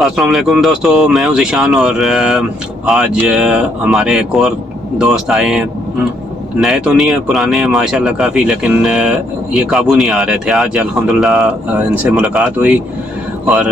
السلام علیکم دوستو، میں ہوں ذیشان اور آج ہمارے ایک اور دوست آئے ہیں. نئے تو نہیں ہیں، پرانے ہیں ماشاءاللہ کافی، لیکن یہ قابو نہیں آ رہے تھے. آج الحمدللہ ان سے ملاقات ہوئی اور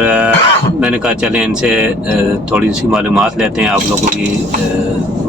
میں نے کہا چلیں ان سے تھوڑی سی معلومات لیتے ہیں آپ لوگوں کی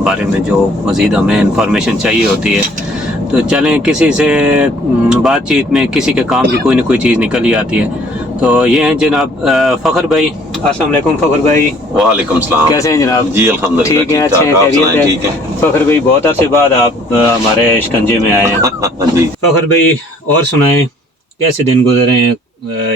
بارے میں، جو مزید ہمیں انفارمیشن چاہیے ہوتی ہے. تو چلیں کسی سے بات چیت میں کسی کے کام کی کوئی نہ کوئی چیز نکل ہی آتی ہے. تو یہ ہیں جناب فخر بھائی. السلام علیکم فخر بھائی. وعلیکم السلام. کیسے ہیں جناب؟ جی الحمدللہ ٹھیک ہیں، اچھے ہیں، خیریت ہے. فخر بھائی بہت عرصے بعد آپ ہمارے شکنجے میں آئے ہیں. جی فخر بھائی اور سنائیں، کیسے دن گزرے ہیں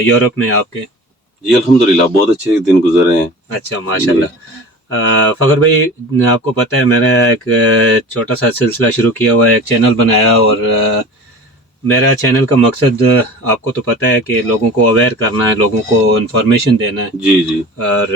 یورپ میں آپ کے؟ جی الحمدللہ بہت اچھے دن گزرے ہیں. اچھا ماشاءاللہ. فخر بھائی آپ کو پتہ ہے میں نے ایک چھوٹا سا سلسلہ شروع کیا ہوا ہے، ایک چینل بنایا، اور میرا چینل کا مقصد آپ کو تو پتہ ہے کہ لوگوں کو اویئر کرنا ہے، لوگوں کو انفارمیشن دینا ہے. جی جی اور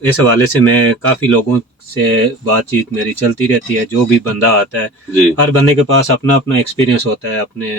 اس حوالے سے میں کافی لوگوں سے بات چیت میری چلتی رہتی ہے. جو بھی بندہ آتا ہے، جی ہر بندے کے پاس اپنا اپنا ایکسپیرینس ہوتا ہے اپنے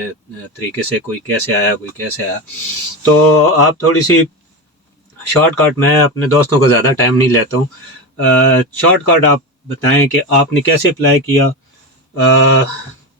طریقے سے، کوئی کیسے آیا کوئی کیسے آیا. تو آپ تھوڑی سی شارٹ کٹ، میں اپنے دوستوں کو زیادہ ٹائم نہیں لیتا ہوں، شارٹ کٹ آپ بتائیں کہ آپ نے کیسے اپلائی کیا،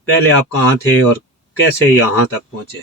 پہلے آپ کہاں تھے اور کیسے یہاں تک پہنچے.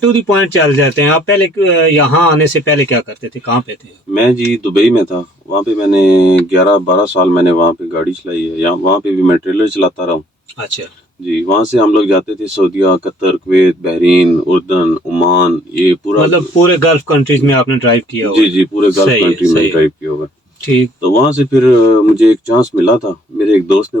ٹو دی پوائنٹ چل جاتے ہیں. آپ پہلے یہاں آنے سے پہلے کیا کرتے تھے، کہاں پہ تھے؟ میں جی دبئی میں تھا. وہاں پہ میں نے 11-12 سال میں نے وہاں پہ گاڑی چلائی ہے. وہاں پہ بھی میں ٹریلر چلاتا رہا ہوں. اچھا جی وہاں سے ہم لوگ جاتے تھے سعودیہ، قطر، کویت، بحرین، اردن، عمان، یہ پورا مطلب پورے گلف کنٹریز میں آپ نے ڈرائیو کیا ہوا؟ جی جی پورے گلف کنٹری میں ڈرائیو کیا ہوا. ٹھیک. تو وہاں سے پھر مجھے ایک چانس ملا تھا، میرے ایک دوست نے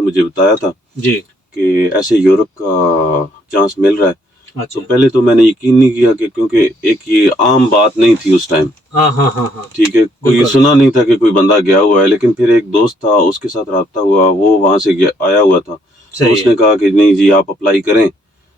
مجھے بتایا تھا جی کہ ایسے یورپ کا چانس مل رہا ہے. اچھا. تو پہلے تو میں نے یقین نہیں کیا کہ کیونکہ ایک یہ عام بات نہیں تھی اس ٹائم. ہاں ہاں ہاں ہاں ٹھیک ہے، کوئی بالکل. سنا نہیں تھا کہ کوئی بندہ گیا ہوا ہے. لیکن پھر ایک دوست تھا، اس کے ساتھ رابطہ ہوا، وہ وہاں سے آیا ہوا تھا. تو اس نے کہا کہ نہیں جی آپ اپلائی کریں.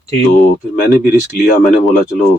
ٹھیک. تو پھر میں نے بھی رسک لیا، میں نے بولا چلو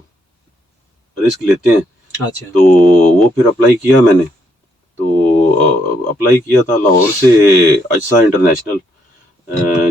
رسک لیتے ہیں. اچھا. تو وہ پھر اپلائی کیا میں نے. تو اپلائی کیا تھا لاہور سے اجسا انٹرنیشنل،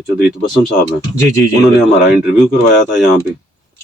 چودھری تبسم صاحب ہیں، جی جی جی انہوں نے ہمارا انٹرویو کروایا تھا یہاں پہ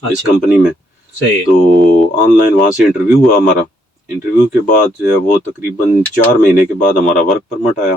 اس کمپنی میں. صحیح. تو آن لائن وہاں سے انٹرویو ہوا ہمارا. انٹرویو کے بعد جو ہے وہ تقریباً 4 مہینے کے بعد ہمارا ورک پرمٹ آیا.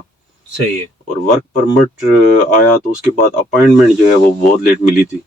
صحیح ہے. اور ورک پرمٹ آیا تو اس کے بعد اپائنٹمنٹ جو ہے وہ بہت لیٹ ملی تھی.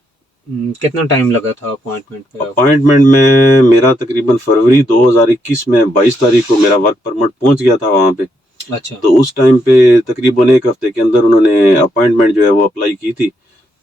کتنا ٹائم لگا تھا اپوائنٹمنٹ پہ؟ اپائنٹمنٹ میں میرا تقریباً فروری 2021 میں 22 تاریخ کو میرا ورک پرمٹ پہنچ گیا تھا وہاں پہ. اچھا. تو اس ٹائم پہ تقریباً 1 ہفتے کے اندر انہوں نے اپائنٹمنٹ جو ہے وہ اپلائی کی تھی.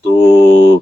تو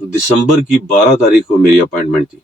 دسمبر کی 12 تاریخ کو میری اپائنٹمنٹ تھی.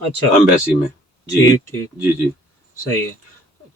اچھا ایمبیسی میں. ٹھیک ٹھیک. جی جی صحیح ہے.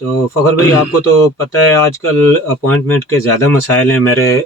تو فخر بھائی آپ کو تو پتہ ہے آج کل اپوائنٹمنٹ کے زیادہ مسائل ہیں. میرے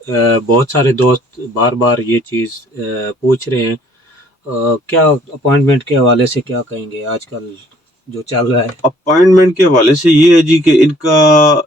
بہت سارے دوست بار بار یہ چیز پوچھ رہے ہیں. کیا اپوائنٹمنٹ کے حوالے سے کیا کہیں گے آج کل جو چل رہا ہے؟ اپائنٹمنٹ کے حوالے سے یہ ہے جی کہ ان کا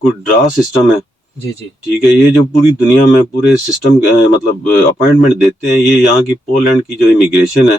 کوئی ڈرا سسٹم ہے. جی جی ٹھیک ہے. یہ جو پوری دنیا میں پورے سسٹم مطلب اپائنٹمنٹ دیتے ہیں، یہ یہاں کی پولینڈ کی جو امیگریشن ہے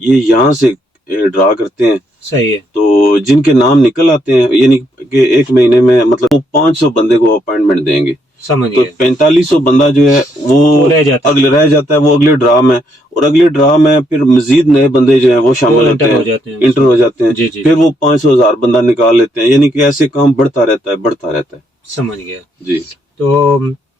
یہ یہاں سے ڈرا کرتے ہیں. صحیح ہے. تو جن کے نام نکل آتے ہیں، یعنی کہ 1 مہینے میں مطلب وہ 500 بندے کو اپائنٹمنٹ دیں گے. سمجھ تو گئے. 4500 بندہ جو ہے وہ رہ جاتا ہے، وہ اگلے ڈرا میں. اور اگلے ڈرا میں پھر مزید نئے بندے جو ہیں وہ شامل ہوتے ہیں، انٹر ہو جاتے ہیں. جی جی پھر وہ 500,000 بندہ نکال لیتے ہیں. یعنی کہ ایسے کام بڑھتا رہتا ہے. سمجھ گیا. جی تو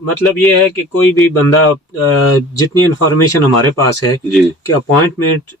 مطلب یہ ہے کہ کوئی بھی بندہ، جتنی انفارمیشن ہمارے پاس ہے جی کہ اپوائنٹمنٹ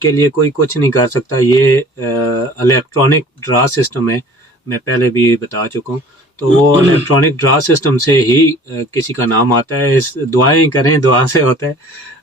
کے لیے کوئی کچھ نہیں کر سکتا. یہ الیکٹرانک ڈرا سسٹم ہے، میں پہلے بھی بتا چکا ہوں. تو وہ الیکٹرانک ڈرا سسٹم سے ہی کسی کا نام آتا ہے. دعائیں کریں، دعا سے ہوتا ہے.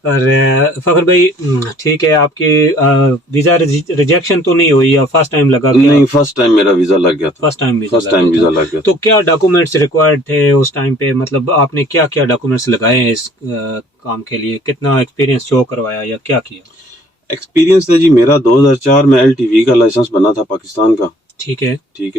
اور فخر بھائی ٹھیک ہے، آپ کی ویزا ریجیکشن تو نہیں ہوئی یا فرسٹ ٹائم لگا؟ نہیں، فرسٹ ٹائم میرا ویزا لگ گیا تھا. فرسٹ ٹائم ویزا لگ گیا. تو کیا ڈاکومنٹس ریکوائرڈ تھے اس ٹائم پہ؟ مطلب آپ نے کیا کیا ڈاکومنٹس لگائے ہیں اس کام کے لیے؟ کتنا ایکسپیرینس شو کروایا یا کیا کیا؟ ایکسپیرینس ہے جی میرا 2004 میں LTV کا لائسنس بنا تھا پاکستان کا. ٹھیک ہے.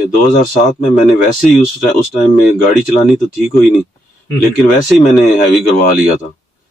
2007 میں نے ویسے ہی اس ٹائم میں گاڑی چلانی تو تھی کوئی نہیں، لیکن ویسے ہی میں نے ہیوی کروا لیا تھا.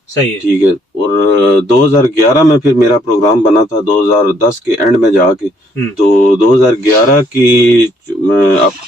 صحیح ہے. ٹھیک ہے. اور 2011 میں پھر میرا پروگرام بنا تھا 2010 کے اینڈ میں جا کے. تو 2011 کی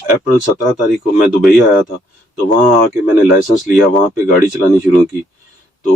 اپریل 17 تاریخ کو میں دبئی آیا تھا. تو وہاں آ کے میں نے لائسنس لیا, وہاں پہ گاڑی چلانی شروع کی. تو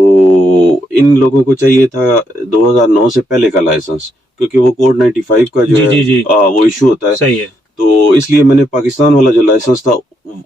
ان لوگوں کو چاہیے تھا 2009 سے پہلے کا لائسنس, کیونکہ وہ کوڈ 95 کا جو ہے وہ ایشو ہوتا ہے. صحیح ہے. تو اس لیے میں نے پاکستان والا جو لائسنس تھا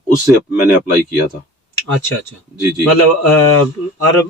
اس سے میں نے اپلائی کیا تھا. اچھا اچھا. جی جی. مطلب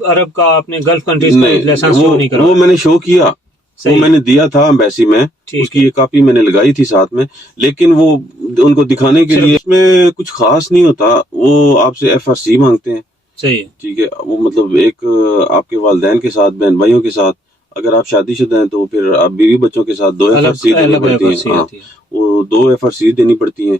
عرب کا اپنے گلف کنٹریز کا لائسنس شو نہیں کرا. وہ میں نے شو کیا, وہ میں نے دیا تھا ایمبیسی میں, اس کی یہ کاپی میں نے لگائی تھی ساتھ میں. لیکن وہ ان کو دکھانے کے لیے اس میں کچھ خاص نہیں ہوتا, وہ آپ سے FRC مانگتے ہیں. صحیح ہے. ٹھیک ہے. وہ مطلب ایک آپ کے والدین کے ساتھ, بہن بھائیوں کے ساتھ, اگر آپ شادی شدہ ہیں تو پھر آپ بیوی بچوں کے ساتھ 2 FRC دینی پڑتی ہیں. ہاں, وہ 2 FRC دینی پڑتی ہیں.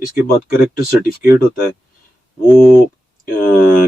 اس کے بعد کریکٹر سرٹیفکیٹ ہوتا ہے. وہ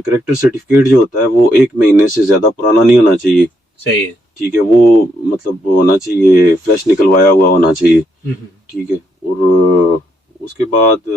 کریکٹر سرٹیفکیٹ جو ہوتا ہے وہ 1 مہینے سے زیادہ پرانا نہیں ہونا چاہیے. صحیح ہے. ٹھیک ہے. وہ مطلب ہونا چاہیے فریش نکلوایا ہوا ہونا چاہیے. ٹھیک ہے. اور اس کے بعد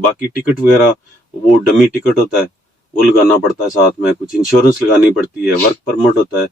باقی ٹکٹ وغیرہ وہ ڈمی ٹکٹ ہوتا ہے, وہ لگانا پڑتا ہے ساتھ میں. کچھ انشورنس لگانی پڑتی ہے, ورک پرمٹ ہوتا ہے.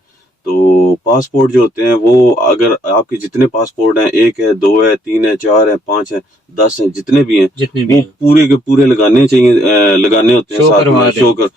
تو پاسپورٹ جو ہوتے ہیں وہ اگر آپ کے جتنے پاسپورٹ ہیں, 1 ہے, 2 ہے, 3 ہے, 4 ہے, 5 ہے, 10 ہیں, جتنے بھی ہیں وہ پورے کے پورے لگانے ہوتے ہیں ساتھ میں,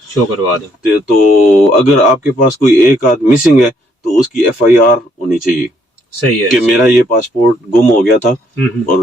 شو کروا دیں. تو اگر آپ کے پاس کوئی ایک آدھ مسنگ ہے تو اس کی FIR ہونی چاہیے. صحیح ہے. کہ میرا یہ پاسپورٹ گم ہو گیا تھا اور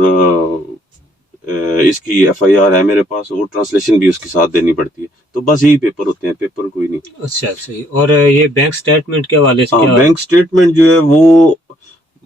اس کی FIR ہے میرے پاس, اور ٹرانسلیشن بھی اس کے ساتھ دینی پڑتی ہے. تو بس یہی پیپر ہوتے ہیں, پیپر کوئی نہیں. اچھا صحیح. اور یہ بینک سٹیٹمنٹ کے حوالے سے بینک سٹیٹمنٹ جو ہے وہ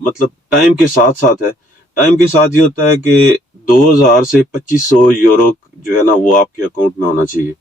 مطلب ٹائم کے ساتھ ساتھ ہے. ٹائم کے ساتھ یہ ہوتا ہے کہ 2000 سے 2500 یورو جو ہے نا وہ آپ کے اکاؤنٹ میں ہونا چاہیے.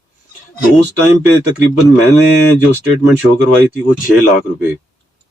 تو اس ٹائم پہ تقریباً میں نے جو سٹیٹمنٹ شو کروائی تھی وہ 6 لاکھ روپے.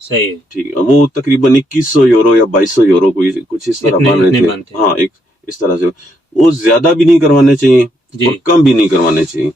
صحیح ہے. ٹھیک ہے. وہ تقریباً 2100 یورو یا 2200 یورو کچھ اس طرح بن رہے تھے. ہاں, ایک اس طرح سے. وہ زیادہ بھی نہیں کروانے چاہیے اور کم بھی نہیں کروانے چاہیے.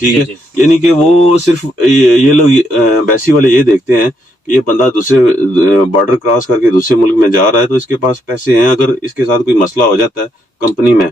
ٹھیک ہے. یعنی کہ وہ صرف یہ لوگ ایمبیسی والے یہ دیکھتے ہیں کہ یہ بندہ دوسرے بارڈر کراس کر کے دوسرے ملک میں جا رہا ہے تو اس کے پاس پیسے ہیں. اگر اس کے ساتھ کوئی مسئلہ ہو جاتا ہے کمپنی میں,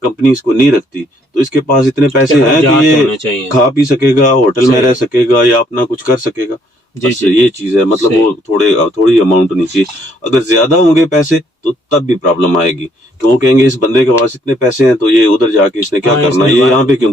کمپنی اس کو نہیں رکھتی, تو اس کے پاس اتنے پیسے ہیں کہ یہ کھا پی سکے گا, ہوٹل میں رہ سکے گا, یا اپنا کچھ کر سکے گا. یہ چیز ہے. مطلب وہ تھوڑی اماؤنٹ ہونی چاہیے. اگر زیادہ ہوں گے پیسے تو تب بھی پرابلم آئے گی, کہ وہ کہیں گے اس بندے کے پاس اتنے پیسے ہیں تو یہ ادھر جا کے اس نے کیا کرنا ہے, یہ یہاں پہ کیوں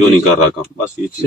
نہیں کر رہا کام. بس یہ چیز.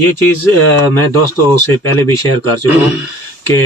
یہ چیز میں دوستوں سے پہلے بھی شیئر کر چکا ہوں کہ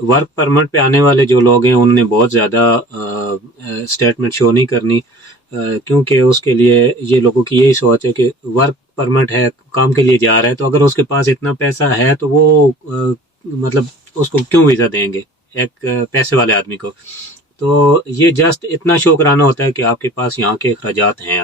ورک پرمٹ پہ آنے والے جو لوگ ہیں انہوں نے بہت زیادہ اسٹیٹمنٹ شو نہیں کرنی, کیونکہ اس کے لیے یہ لوگوں کی یہی سوچ ہے کہ ورک پرمٹ ہے, کام کے لیے جا رہا ہے, تو اگر اس کے پاس اتنا پیسہ ہے تو وہ مطلب اس کو کیوں ویزا دیں گے ایک پیسے والے آدمی کو. تو یہ جسٹ اتنا شو کرانا ہوتا ہے کہ آپ کے پاس یہاں کے اخراجات ہیں.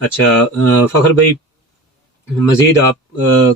اچھا فخر بھائی, مزید آپ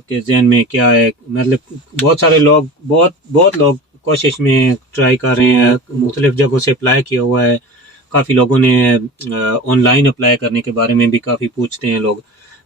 کے ذہن میں کیا ہے؟ مطلب بہت سارے لوگ بہت لوگ کوشش میں ٹرائی کر رہے ہیں, مختلف جگہوں سے اپلائی کیا ہوا ہے. کافی لوگوں نے آن لائن اپلائی کرنے کے بارے میں بھی کافی پوچھتے ہیں لوگ.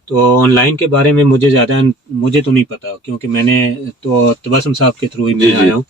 تو آن لائن کے بارے میں مجھے تو نہیں پتا, کیونکہ میں نے تو تبسم صاحب کے تھرو ہی میں آیا ہوں,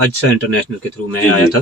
اجسا انٹرنیشنل کے تھرو میں آیا تھا.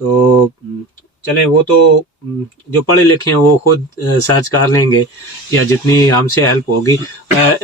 تو چلیں, وہ تو جو پڑھے لکھے ہیں وہ خود سرچ کر لیں گے یا جتنی ہم سے ہیلپ ہوگی.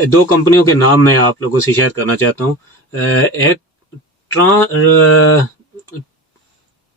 2 کمپنیوں کے نام میں آپ لوگوں سے شیئر کرنا چاہتا ہوں. ایک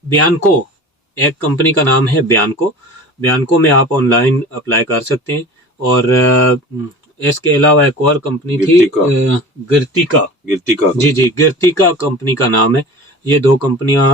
بیانکو, ایک کمپنی کا نام ہے بیانکو میں آپ آن لائن اپلائی کر سکتے ہیں. اور اس کے علاوہ ایک اور کمپنی تھی گرتیکا. جی گرتیکا کمپنی کا نام ہے. یہ 2 کمپنیاں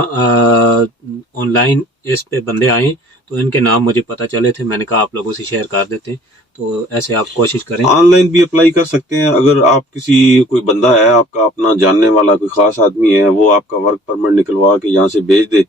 آن لائن اس پہ بندے آئے تو ان کے نام مجھے پتہ چلے تھے, میں نے کہا آپ لوگوں سے شیئر کر دیتے ہیں. تو ایسے آپ کوشش کریں. آن لائن بھی اپلائی کر سکتے ہیں. اگر آپ کوئی بندہ ہے آپ کا اپنا جاننے والا, کوئی خاص آدمی ہے, وہ آپ کا ورک پرمٹ نکلوا کے یہاں سے بھیج دے,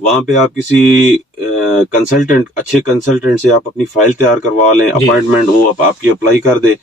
وہاں پہ آپ کسی کنسلٹنٹ, اچھے کنسلٹنٹ سے آپ اپنی فائل تیار کروا لیں, اپوائنٹمنٹ وہ آپ کی اپلائی کر دے,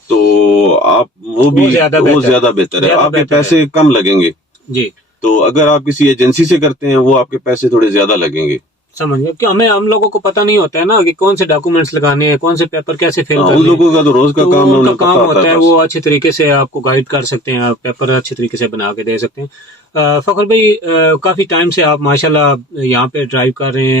تو آپ وہ زیادہ بہتر ہے. آپ کے پیسے کم لگیں گے. جی. تو اگر آپ کسی ایجنسی سے کرتے ہیں وہ آپ کے پیسے تھوڑے زیادہ لگیں گے. سمجھ گیا کہ ہم لوگوں کو پتہ نہیں ہوتا ہے نا کہ کون سے ڈاکومنٹس لگانے ہیں, کون سے پیپر کیسے فل کرنے ہیں. ان لوگوں کا تو روز کا کام ہے, ان کا کام ہوتا ہے, وہ اچھے طریقے سے آپ کو گائیڈ کر سکتے ہیں, پیپر اچھے طریقے سے بنا کے دے سکتے ہیں. فخر بھائی, کافی ٹائم سے آپ ماشاءاللہ یہاں پہ ڈرائیو کر رہے ہیں.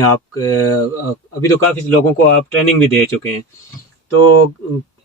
آپ ابھی تو کافی لوگوں کو آپ ٹریننگ بھی دے چکے ہیں. تو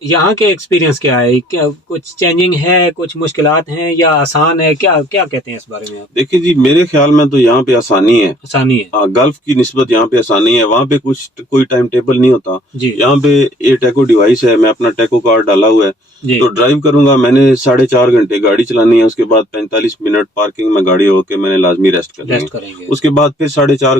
یہاں کے ایکسپیرینس کیا ہے؟ کیا کچھ چینجنگ ہے، کچھ مشکلات ہیں یا آسان ہے؟ کیا کیا کہتے ہیں اس بارے میں آپ؟ دیکھیں جی، میرے خیال میں تو یہاں پہ آسانی ہے، آسانی ہے گلف کی نسبت یہاں پہ آسانی ہے. وہاں پہ کوئی ٹائم ٹیبل نہیں ہوتا. جی یہاں پہ یہ ٹیکو ڈیوائس ہے، میں اپنا ٹیکو کارڈ ڈالا ہوا ہے جی تو ڈرائیو کروں گا. میں نے 4.5 گھنٹے گاڑی چلانی ہے، اس کے بعد 45 منٹ پارکنگ میں گاڑی ہو کے میں نے لازمی ریسٹ کرنی ریسٹ ہے. کریں گے. اس کے بعد پھر 4.5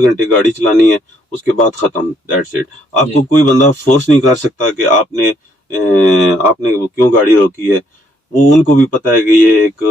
گھنٹے گاڑی چلانی ہے، اس کے بعد ختم. That's it. آپ جی کو کوئی بندہ فورس نہیں کر سکتا کہ آپ نے کیوں گاڑی روکی ہے. وہ ان کو بھی پتا ہے کہ یہ ایک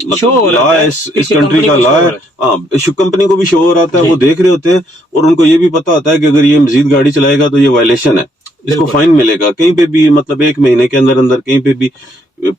شو ہو لا رہا ہے، ہے، اس کسی کنٹری کمپنی کا کو شو لا ہو ہے. رہا ہاں، کمپنی کو بھی شو ہو رہا ہے، جی وہ دیکھ رہے ہوتے ہیں اور ان کو یہ بھی پتا ہوتا ہے کہ اگر یہ مزید گاڑی چلائے گا تو یہ وائلیشن ہے، اس کو بالکل فائن ملے گا. کہیں پہ بھی مطلب 1 مہینے کے اندر کہیں پہ بھی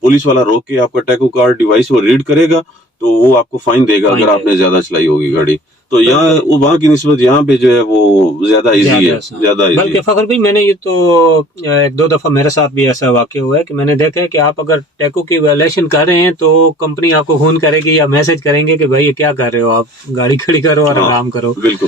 پولیس والا روک کے آپ کا ٹیکو کارڈ ڈیوائس وہ ریڈ کرے گا تو وہ آپ کو فائن دے گا فائن اگر دے آپ نے زیادہ چلائی ہوگی گاڑی. تو بلکہ یہاں وہاں کی نسبت یہاں پہ جو ہے وہ زیادہ ایزی ہے، آسان. زیادہ ایزی بلکہ ہے. فخر بھائی، میں نے یہ تو 1-2 دفعہ میرے ساتھ بھی ایسا واقع ہوا ہے کہ میں نے دیکھا ہے کہ آپ اگر ٹیکو کی وائلیشن کر رہے ہیں تو کمپنی آپ کو فون کرے گی یا میسج کریں گے کہ بھائی یہ کیا کر رہے ہو، آپ گاڑی کھڑی کرو اور ہاں آرام کرو. بالکل.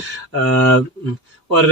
اور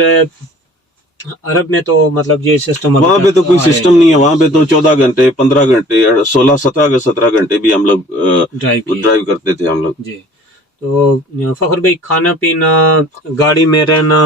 عرب میں تو مطلب یہ سسٹم وہاں پہ تو کوئی سسٹم نہیں ہے. وہاں پہ تو 14 گھنٹے 15 گھنٹے 17 گھنٹے بھی ہم لوگ ڈرائیو کرتے تھے ہم لوگ. جی. تو فخر بھائی، کھانا پینا، گاڑی میں رہنا،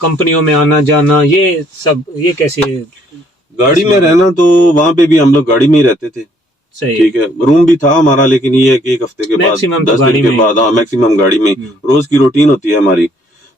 کمپنیوں میں آنا جانا، یہ سب یہ کیسے؟ گاڑی میں رہنا تو وہاں پہ بھی ہم لوگ گاڑی میں ہی رہتے تھے. صحیح. ٹھیک ہے، روم بھی تھا ہمارا، لیکن یہ ہے کہ 1 ہفتے کے بعد میکسیمم تو 10 گاڑی دن کے میں بعد ہوتا ہے. میکسیمم گاڑی میں. روز کی روٹین ہوتی ہے ہماری.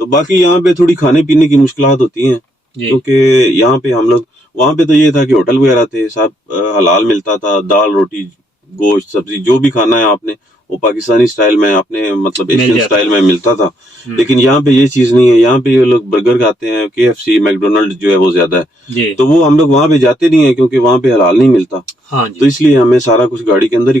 تو باقی یہاں پہ تھوڑی کھانے پینے کی مشکلات ہوتی ہیں جی کیونکہ یہاں پہ ہم لوگ، وہاں پہ تو یہ تھا کہ ہوٹل وغیرہ تھے، سب حلال ملتا تھا، دال روٹی گوشت سبزی جو بھی کھانا ہے آپ نے وہ پاکستانی سٹائل میں اپنے مطلب مل ایشین جاتا سٹائل ہے. میں ملتا تھا. لیکن یہاں پہ یہ چیز نہیں ہے. یہاں پہ یہ لوگ برگر کھاتے ہیں، KFC میکڈونلڈ جو ہے وہ زیادہ ہے. جی تو وہ ہم لوگ وہاں پہ جاتے نہیں ہیں کیونکہ وہاں پہ حلال نہیں ملتا. ہاں تو جی. اس لیے ہمیں سارا کچھ گاڑی کے اندر ہی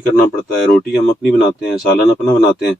کرنا پڑتا ہے. روٹی ہم اپنی بناتے ہیں، سالن اپنا بناتے ہیں.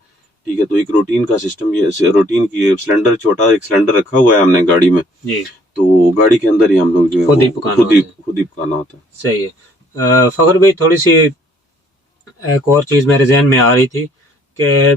ٹھیک ہے، تو ایک روٹین کا سسٹم، یہ روٹین کی سلنڈر، چھوٹا ایک سلنڈر رکھا ہوا ہے ہم نے گاڑی میں. جی تو گاڑی کے اندر ہی ہم لوگ جو ہے خود ہی وہ پکانا خود ہی پکانا ہوتا ہے. صحیح ہے. فخر بھائی، تھوڑی سی ایک اور چیز میرے ذہن میں آ رہی تھی کہ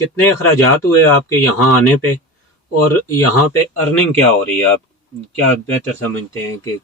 کتنے اخراجات ہوئے آپ کے یہاں آنے پہ، اور یہاں پہ ارننگ کیا ہو رہی ہے؟ آپ کیا بہتر سمجھتے ہیں کہ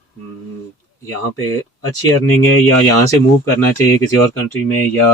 یہاں پہ اچھی ارننگ ہے یا یہاں سے موو کرنا چاہیے کسی اور کنٹری میں، یا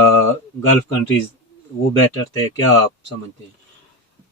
گلف کنٹریز وہ بیٹر تھے؟ کیا آپ سمجھتے ہیں؟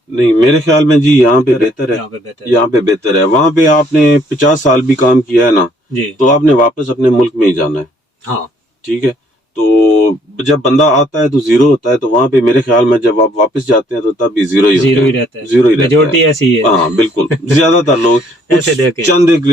نہیں، میرے خیال میں جی یہاں پہ بہتر ہے. یہاں پہ بہتر ہے. یہاں پہ بہتر ہے. وہاں پہ آپ نے 50 سال بھی کام کیا ہے نا جی تو آپ نے واپس اپنے ملک میں ہی جانا ہے. ہاں. ٹھیک ہے، تو جب بندہ آتا ہے تو زیرو ہوتا ہے. تو وہاں پہ میرے خیال میں جب آپ واپس جاتے ہیں تو تب بھی زیرو ہی ہوتے ہیں. رہتا ہے. زیرو ہی رہتا میجورٹی ہے. ایسی ہے. ہاں بالکل. زیادہ تر لوگ ایسے کچھ دیکھیں. چند ایک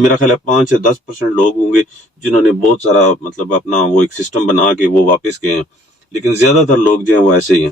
میرا خیال ہے 5 یا 10% لوگ ہوں گے جنہوں نے بہت سارا مطلب اپنا وہ ایک سسٹم بنا کے وہ واپس گئے ہیں. لیکن زیادہ تر لوگ جو ہیں وہ ایسے ہی ہیں.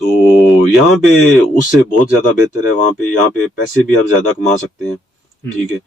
تو یہاں پہ اس سے بہت زیادہ بہتر ہے. وہاں پہ یہاں پہ پیسے بھی آپ زیادہ کما سکتے ہیں. ٹھیک ہے،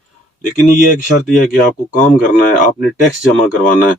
لیکن یہ ایک شرط یہ ہے کہ آپ کو کام کرنا ہے، آپ نے ٹیکس جمع کروانا ہے.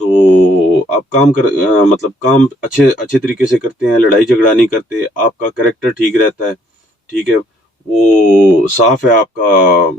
تو آپ مطلب کام اچھے طریقے سے کرتے ہیں، لڑائی جھگڑا نہیں کرتے، آپ کا کریکٹر ٹھیک رہتا ہے. ٹھیک ہے، وہ صاف ہے آپ کا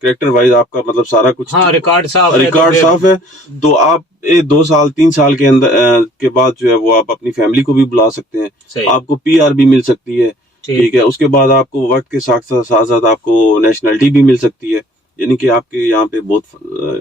کریکٹر وائز، آپ کا مطلب سارا کچھ ریکارڈ صاف ہے. تو آپ 2 سال 3 سال کے اندر کے بعد جو ہے وہ آپ اپنی فیملی کو بھی بلا سکتے ہیں. آپ کو PR بھی مل سکتی ہے. ٹھیک ہے، اس کے بعد آپ کو وقت کے ساتھ ساتھ آپ کو نیشنلٹی بھی مل سکتی ہے. یعنی کہ آپ کے یہاں پہ بہت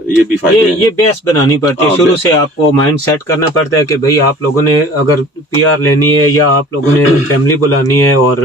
یہ بھی فائدے ہیں. یہ بیس بنانی پڑتی ہے شروع سے. آپ کو مائنڈ سیٹ کرنا پڑتا ہے کہ بھئی آپ لوگوں نے اگر PR لینی ہے یا آپ لوگوں نے فیملی بلانی ہے اور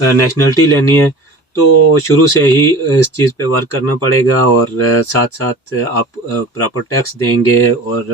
نیشنلٹی لینی ہے تو شروع سے ہی اس چیز پہ ورک کرنا پڑے گا، اور ساتھ ساتھ آپ پراپر ٹیکس دیں گے، اور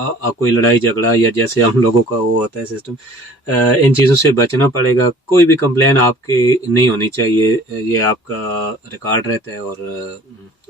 آپ کوئی لڑائی جھگڑا یا جیسے ہم لوگوں کا وہ ہوتا ہے سسٹم، ان چیزوں سے بچنا پڑے گا. کوئی بھی کمپلین آپ کی نہیں ہونی چاہیے. یہ آپ کا ریکارڈ رہتا ہے اور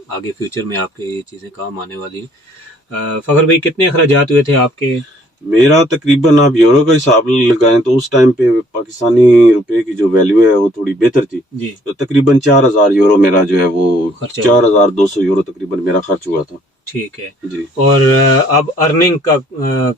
آگے فیوچر میں آپ کے یہ چیزیں کام آنے والی ہیں. فخر بھائی، کتنے اخراجات ہوئے تھے آپ کے؟ میرا تقریباً آپ یورو کا حساب لگائیں تو اس ٹائم پہ پاکستانی روپے کی جو ویلیو ہے وہ تھوڑی بہتر تھی. جی. تو تقریباً 4000 یورو میرا جو ہے وہ 4200 یورو تقریباً میرا خرچ ہوا تھا. ٹھیک ہے جی. اور اب ارننگ کا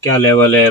کیا لیول ہے؟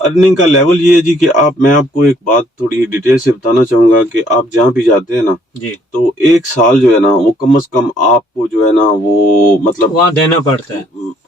ارننگ کا لیول یہ ہے جی کہ میں آپ کو ایک بات تھوڑی ڈیٹیل سے بتانا چاہوں گا کہ آپ جہاں بھی جاتے ہیں نا جی تو 1 سال جو ہے نا وہ کم از کم آپ کو جو ہے نا وہ مطلب وہاں دینا پڑتا ہے.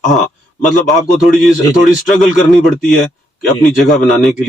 ہاں، مطلب آپ کو تھوڑی اسٹرگل کرنی پڑتی ہے. کہ اپنی جگہ بنانے کے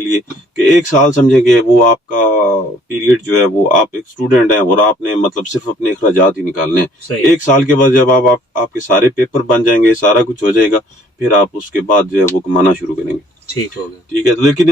لیے کہ 1 سال سمجھیں کہ وہ آپ کا پیریڈ جو ہے وہ آپ ایک اسٹوڈنٹ ہیں اور آپ نے مطلب صرف اپنے اخراجات ہی نکالنے ہیں. 1 سال کے بعد جب آپ کے سارے پیپر بن جائیں گے, سارا کچھ ہو جائے گا, پھر آپ اس کے بعد جو ہے وہ کمانا شروع کریں گے. ٹھیک ہو گیا. ٹھیک ہے, لیکن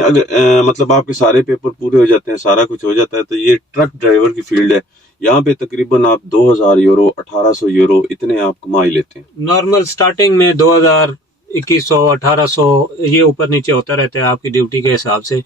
مطلب آپ کے سارے پیپر پورے ہو جاتے ہیں, سارا کچھ ہو جاتا ہے, تو یہ ٹرک ڈرائیور کی فیلڈ ہے. یہاں پہ تقریباً آپ 2000 یورو 1800 یورو اتنے آپ کما ہی لیتے ہیں. نارمل سٹارٹنگ میں 2000 2100 1800 یہ اوپر نیچے ہوتا رہتا ہے آپ کی ڈیوٹی کے حساب سے.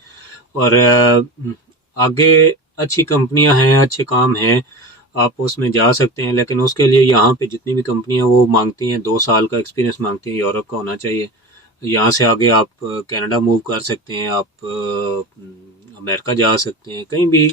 اور آگے اچھی کمپنیاں ہیں, اچھے کام ہیں, آپ اس میں جا سکتے ہیں. لیکن اس کے لیے یہاں پہ جتنی بھی کمپنیاں وہ مانگتی ہیں 2 سال کا ایکسپیرینس مانگتی ہیں, یورپ کا ہونا چاہیے. یہاں سے آگے آپ کینیڈا موو کر سکتے ہیں, آپ امریکہ جا سکتے ہیں, کہیں بھی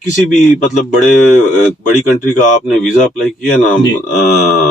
کسی بھی مطلب بڑی کنٹری کا آپ نے ویزا اپلائی کیا نا,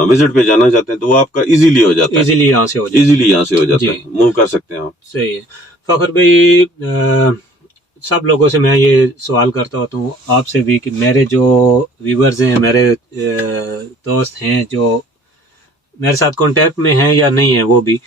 وزٹ پہ جانا چاہتے ہیں تو وہ آپ کا ایزیلی ہو جاتا ہے, ایزیلی یہاں سے ہو جاتا ہے, موو کر سکتے ہیں آپ. صحیح ہے. فخر بھائی, سب لوگوں سے میں یہ سوال کرتا ہوتا ہوں, آپ سے بھی, کہ میرے جو ویورز ہیں, میرے دوست ہیں جو میرے ساتھ کانٹیکٹ میں ہیں یا نہیں ہیں, وہ بھی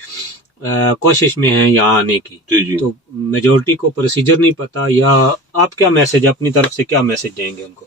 کوشش میں ہیں یہاں آنے کی, تو میجورٹی کو پروسیجر نہیں پتا, یا آپ کیا میسج اپنی طرف سے کیا میسج دیں گے ان کو؟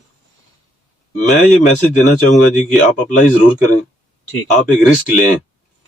میں یہ میسج دینا چاہوں گا جی کہ آپ اپلائی ضرور کریں. ٹھیک, آپ ایک رسک لیں.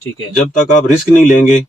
ٹھیک ہے. جب تک آپ رسک نہیں لیں گے,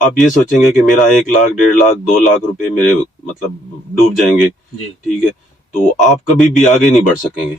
آپ یہ سوچیں گے کہ میرا 1 لاکھ 1.5 لاکھ 2 لاکھ روپے میرے مطلب ڈوب جائیں گے, ٹھیک ہے, تو آپ کبھی بھی آگے نہیں بڑھ سکیں گے.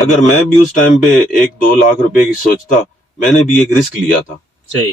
اگر میں بھی اس ٹائم پہ 1-2 لاکھ روپے کی سوچتا, میں نے بھی ایک رسک لیا تھا,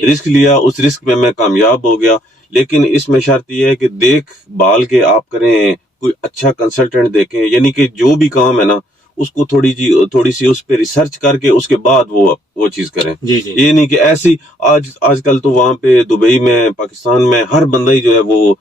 رسک لیا, اس رسک میں کامیاب ہو گیا. لیکن اس میں شرط یہ ہے کہ دیکھ بھال کے آپ کریں, کوئی اچھا کنسلٹنٹ دیکھیں, یعنی کہ جو بھی کام ہے نا اس کو تھوڑی سی اس پہ ریسرچ کر کے اس کے بعد وہ چیز کریں. یہ نہیں کہ ایسی آج کل تو وہاں پہ دبئی میں, پاکستان میں ہر بندہ ہی جو ہے وہ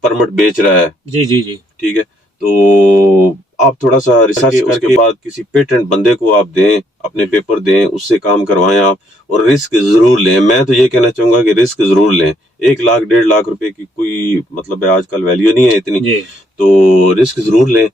پرمٹ بیچ رہا ہے. جی, ٹھیک ہے, تو آپ تھوڑا سا ریسرچ کر کے بعد کسی پیٹنٹ بندے کو آپ دیں, اپنے پیپر دیں, اس سے کام کروائیں آپ, اور رسک ضرور لیں. میں تو یہ کہنا چاہوں گا کہ رسک ضرور لیں. 1 لاکھ 1.5 لاکھ روپے کی کوئی مطلب ہے آج کل ویلیو نہیں ہے اتنی, تو رسک ضرور لیں.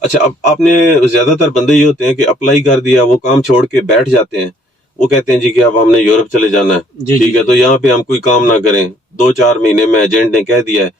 اچھا, اب آپ نے زیادہ تر بندے یہ ہوتے ہیں کہ اپلائی کر دیا, وہ کام چھوڑ کے بیٹھ جاتے ہیں, وہ کہتے ہیں جی کہ اب ہم نے یورپ چلے جانا ہے, ٹھیک ہے, تو یہاں پہ ہم کوئی کام نہ کریں. 2-4 مہینے میں ایجنٹ نے کہہ دیا ہے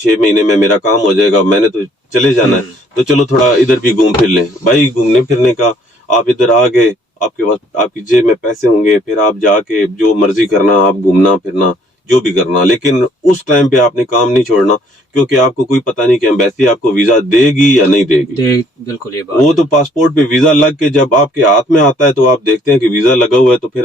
6 مہینے میں میرا کام ہو جائے گا, میں نے تو چلے جانا ہے, تو چلو تھوڑا ادھر بھی گھوم پھر لیں. بھائی گھومنے پھرنے کا, آپ ادھر آ گئے, آپ کے پاس آپ کی جیب میں پیسے ہوں گے, پھر آپ جا کے جو مرضی کرنا, آپ گھومنا پھرنا جو بھی کرنا, لیکن اس ٹائم پہ آپ نے کام نہیں چھوڑنا, کیونکہ آپ کو کوئی پتہ نہیں کہ ایمبیسی آپ کو ویزا دے گی یا نہیں دے گی. بالکل, یہ وہ تو پاسپورٹ پہ ویزا لگ کے جب آپ کے ہاتھ میں آتا ہے تو آپ دیکھتے ہیں کہ ویزا لگا ہوا ہے, تو پھر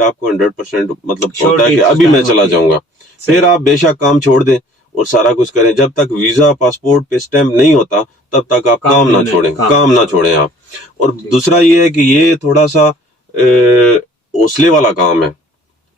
آپ کو 100% مطلب ہوتا ہے کہ ابھی میں چلا جاؤں گا. پھر آپ بے شک کام چھوڑ دیں اور سارا کچھ کریں. جب تک ویزا پاسپورٹ پہ سٹیمپ نہیں ہوتا تب تک آپ کام نہ چھوڑیں آپ. اور دوسرا یہ ہے کہ یہ تھوڑا سا حوصلے والا کام ہے,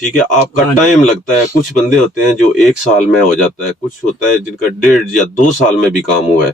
ٹھیک ہے, آپ کا ٹائم لگتا ہے. کچھ بندے ہوتے ہیں جو 1 سال میں ہو جاتا ہے, کچھ ہوتا ہے جن کا 1.5 یا 2 سال میں بھی کام ہوا ہے,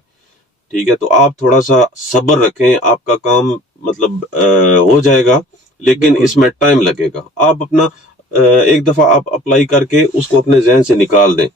ٹھیک ہے. تو آپ تھوڑا سا صبر رکھیں, آپ کا کام مطلب ہو جائے گا, لیکن اس میں ٹائم لگے گا. آپ اپنا ایک دفعہ آپ اپلائی کر کے اس کو اپنے ذہن سے نکال دیں.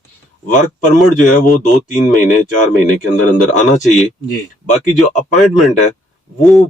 ورک پرمٹ جو ہے وہ 2-3 مہینے 4 مہینے کے اندر آنا چاہیے. باقی جو اپائنٹمنٹ ہے وہ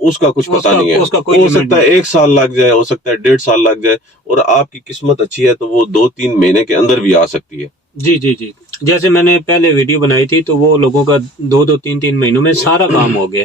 اس کا کچھ پتہ نہیں ہے, ہو سکتا ہے 1 سال لگ جائے, ہو سکتا ہے 1.5 سال لگ جائے, اور آپ کی قسمت اچھی ہے تو وہ 2-3 مہینے کے اندر بھی آ سکتی ہے. جی, جیسے میں نے پہلے ویڈیو بنائی تھی تو وہ لوگوں کا 2-3 مہینوں میں سارا کام ہو گیا.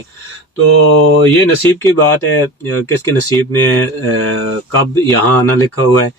تو یہ نصیب کی بات ہے, کس کے نصیب میں کب یہاں آنا لکھا ہوا ہے.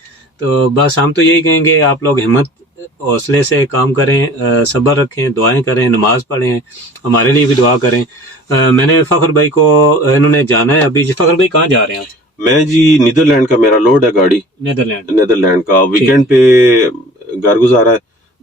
تو بس ہم تو یہی کہیں گے, آپ لوگ ہمت حوصلے سے کام کریں, صبر رکھیں, دعائیں کریں, نماز پڑھیں, ہمارے لیے بھی دعا کریں. میں نے فخر بھائی کو انہوں نے جانا ہے ابھی. فخر بھائی کہاں جا رہے ہیں؟ میں جی نیدرلینڈ کا میرا لوڈ ہے گاڑی, نیدرلینڈ کا. ویکینڈ پہ گھر گزارا ہے,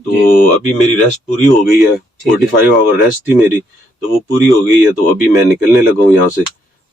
تو ابھی میری ریسٹ پوری ہو گئی ہے. 45 آور ریسٹ تھی میری, تو وہ پوری ہو گئی ہے, تو ابھی میں نکلنے لگا ہوں یہاں سے.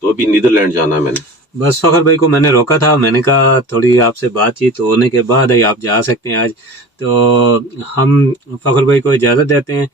تو ابھی نیدرلینڈ جانا ہے میں نے. بس فخر بھائی کو میں نے روکا تھا, میں نے کہا تھوڑی آپ سے بات چیت ہونے کے بعد ہی آپ جا سکتے ہیں آج. تو ہم فخر بھائی کو اجازت دیتے ہیں,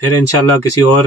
پھر انشاءاللہ کسی اور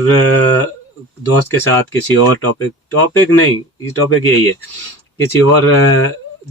دوست کے ساتھ کسی اور ٹاپک نہیں, یہ ٹاپک یہی ہے, کسی اور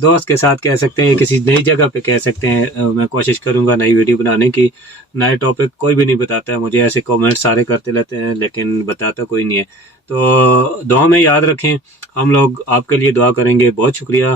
دوست کے ساتھ کہہ سکتے ہیں, کسی نئی جگہ پہ کہہ سکتے ہیں. میں کوشش کروں گا نئی ویڈیو بنانے کی. نئے ٹاپک کوئی بھی نہیں بتاتا ہے مجھے, ایسے کومنٹ سارے کرتے رہتے ہیں لیکن بتاتا کوئی نہیں ہے. تو دعا میں یاد رکھیں, ہم لوگ آپ کے لیے دعا کریں گے. بہت شکریہ,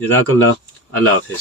جزاک اللہ. اللہ حافظ.